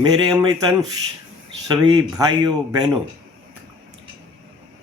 मेरे अमृतंश सभी भाइयों बहनों,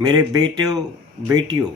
मेरे बेटों बेटियों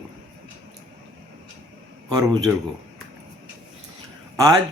और बुजुर्गों, आज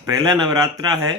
पहला नवरात्रा है।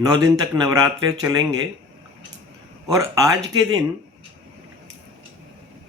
9 दिन तक नवरात्रे चलेंगे और आज के दिन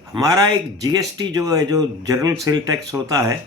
हमारा एक जीएसटी जो है, जो जनरल सेल टैक्स होता है,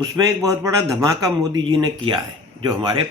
उसमें एक बहुत बड़ा धमाका मोदी जी ने किया है। जो हमारे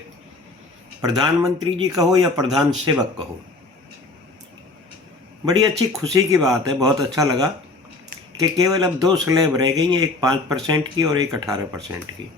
प्रधानमंत्री जी कहो या प्रधान सेवक कहो, बड़ी अच्छी खुशी की बात है। बहुत अच्छा लगा कि केवल अब 2 स्लैब रह गई हैं, एक 5% की और एक 18% की।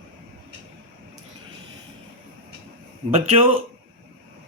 बच्चों,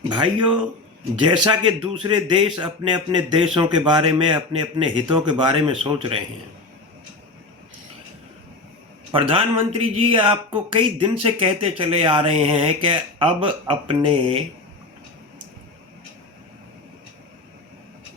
भाइयों, जैसा कि दूसरे देश अपने अपने देशों के बारे में, अपने अपने हितों के बारे में सोच रहे हैं, प्रधानमंत्री जी आपको कई दिन से कहते चले आ रहे हैं कि अब अपने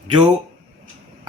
जो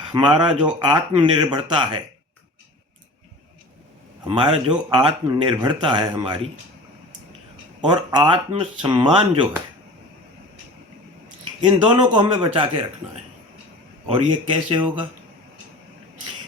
हमारा जो आत्मनिर्भरता है, हमारी और आत्मसम्मान जो है, इन दोनों को हमें बचा के रखना है। और ये कैसे होगा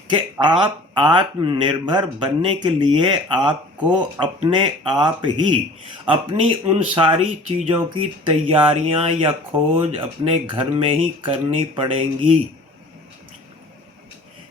कि आप आत्मनिर्भर बनने के लिए आपको अपने आप ही अपनी उन सारी चीज़ों की तैयारियां या खोज अपने घर में ही करनी पड़ेंगी,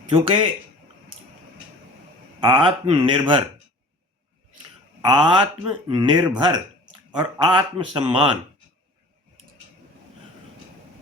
क्योंकि आत्मनिर्भर और आत्मसम्मान,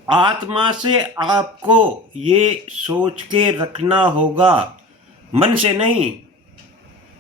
आत्मा से आपको ये सोच के रखना होगा, मन से नहीं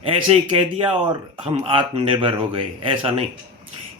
ऐसे ही कह दिया और हम आत्मनिर्भर हो गए, ऐसा नहीं।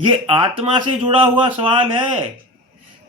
ये आत्मा से जुड़ा हुआ सवाल है।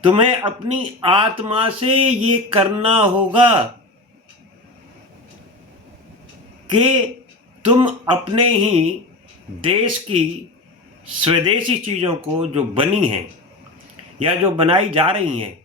तुम्हें अपनी आत्मा से ये करना होगा कि तुम अपने ही देश की स्वदेशी चीज़ों को जो बनी हैं या जो बनाई जा रही हैं,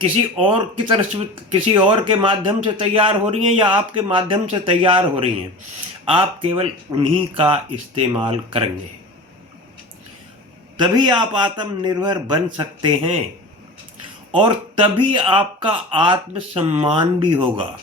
किसी और की तरफ से, किसी और के माध्यम से तैयार हो रही हैं या आपके माध्यम से तैयार हो रही हैं, आप केवल उन्हीं का इस्तेमाल करेंगे, तभी आप आत्मनिर्भर बन सकते हैं और तभी आपका आत्मसम्मान भी होगा।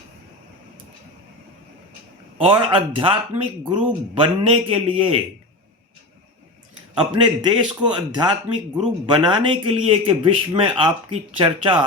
और आध्यात्मिक गुरु बनने के लिए, अपने देश को आध्यात्मिक गुरु बनाने के लिए कि विश्व में आपकी चर्चा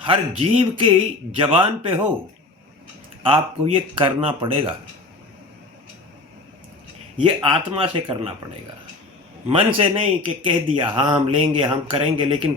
हर जीव के जबान पे हो, आपको ये करना पड़ेगा। ये आत्मा से करना पड़ेगा, मन से नहीं कि कह दिया हाँ हम लेंगे, हम करेंगे, लेकिन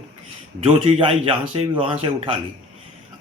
जो चीज़ आई जहाँ से भी वहाँ से उठा ली।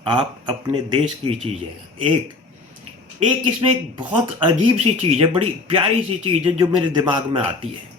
आप अपने देश की चीज़ है। एक इसमें एक बहुत अजीब सी चीज़ है, बड़ी प्यारी सी चीज़ है जो मेरे दिमाग में आती है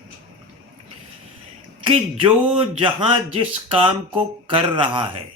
कि जो जहाँ जिस काम को कर रहा है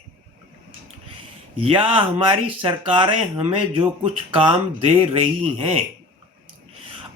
या हमारी सरकारें हमें जो कुछ काम दे रही हैं,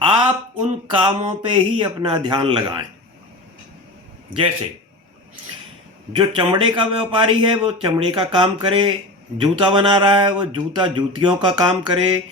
आप उन कामों पे ही अपना ध्यान लगाएं। जैसे जो चमड़े का व्यापारी है वो चमड़े का काम करे, जूता बना रहा है वो जूतियों का काम करे,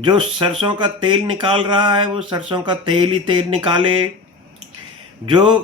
जो सरसों का तेल निकाल रहा है वो सरसों का तेल ही तेल निकाले, जो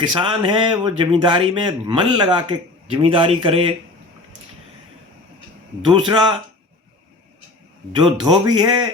किसान है वो जमींदारी में मन लगा के जमींदारी करे, दूसरा जो धोबी है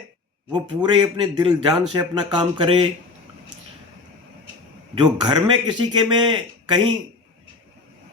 वो पूरे अपने दिल जान से अपना काम करे, जो घर में किसी के में कहीं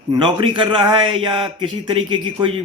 नौकरी कर रहा है या किसी तरीके की कोई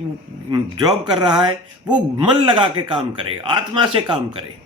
जॉब कर रहा है, वो मन लगा के काम करे, आत्मा से काम करे,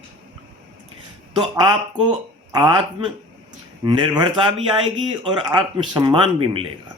तो आपको आत्मनिर्भरता भी आएगी और आत्मसम्मान भी मिलेगा।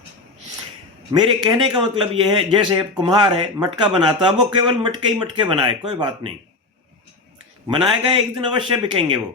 मेरे कहने का मतलब ये है, जैसे कुम्हार है, मटका बनाता, वो केवल मटके ही मटके बनाए, कोई बात नहीं, बनाएगा, एक दिन अवश्य बिकेंगे वो,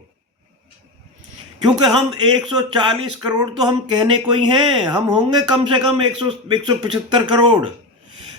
क्योंकि हम 140 करोड़ तो हम कहने को ही हैं, हम होंगे कम से कम 175 करोड़,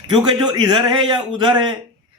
क्योंकि जो इधर है या उधर है,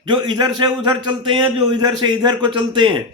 जो इधर से उधर चलते हैं, जो इधर से इधर को चलते हैं,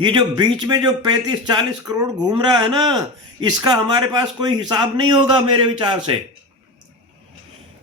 ये जो बीच में जो 35-40 करोड़ घूम रहा है ना, इसका हमारे पास कोई हिसाब नहीं होगा मेरे विचार से,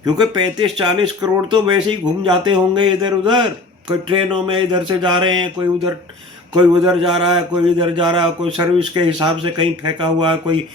क्योंकि 35-40 करोड़ तो वैसे ही घूम जाते होंगे इधर उधर, कोई ट्रेनों में इधर से जा रहे हैं, कोई उधर जा रहा है, कोई इधर जा रहा है, कोई सर्विस के हिसाब से कहीं फेंका हुआ है, कोई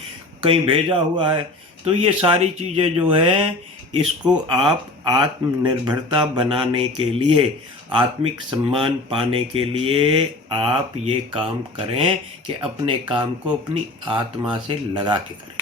कहीं भेजा हुआ है। तो ये सारी चीज़ें जो है, इसको आप आत्मनिर्भरता बनाने के लिए, आत्मिक सम्मान पाने के लिए आप ये काम करें कि अपने काम को अपनी आत्मा से लगा के करें।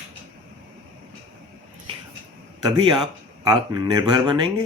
तभी आप आत्मनिर्भर बनेंगे,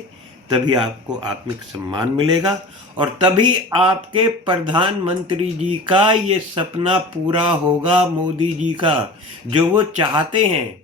तभी आपको आत्मिक सम्मान मिलेगा, और तभी आपके प्रधानमंत्री जी का ये सपना पूरा होगा, मोदी जी का, जो वो चाहते हैं।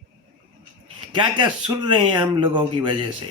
क्या क्या सुन रहे हैं हम लोगों की वजह से,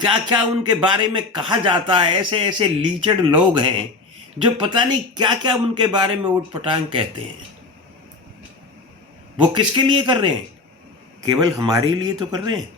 क्या क्या उनके बारे में कहा जाता है। ऐसे ऐसे लीचड़ लोग हैं जो पता नहीं क्या क्या उनके बारे में उटपटांग कहते हैं। वो किसके लिए कर रहे हैं? केवल हमारे लिए तो कर रहे हैं,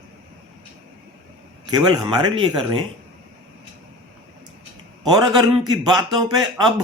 केवल हमारे लिए कर रहे हैं। और अगर उनकी बातों पे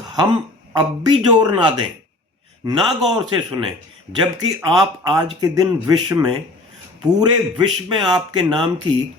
हम अब भी जोर ना दें, ना गौर से सुने, जबकि आप आज के दिन विश्व में, पूरे विश्व में आपके नाम की,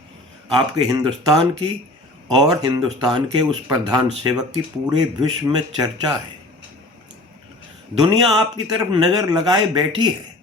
आपके हिंदुस्तान की और हिंदुस्तान के उस प्रधान सेवक की पूरे विश्व में चर्चा है। दुनिया आपकी तरफ नजर लगाए बैठी है।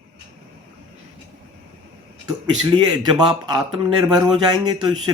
तो इसलिए जब आप आत्मनिर्भर हो जाएंगे तो इससे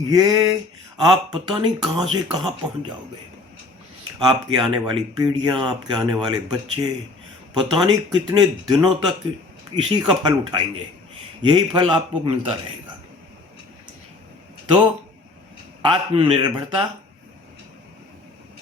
ये आप पता नहीं कहां से कहां पहुंच जाओगे। आपकी आने वाली पीढ़ियां, आपके आने वाले बच्चे पता नहीं कितने दिनों तक इसी का फल उठाएंगे। यही फल आपको मिलता रहेगा। तो आत्मनिर्भरता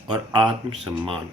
और आत्मसम्मान,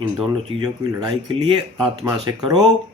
इन दोनों चीज़ों की लड़ाई के लिए आत्मा से करो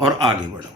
और आगे बढ़ो।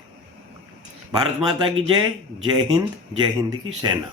भारत माता की जय। जय हिंद, जय हिंद की सेना।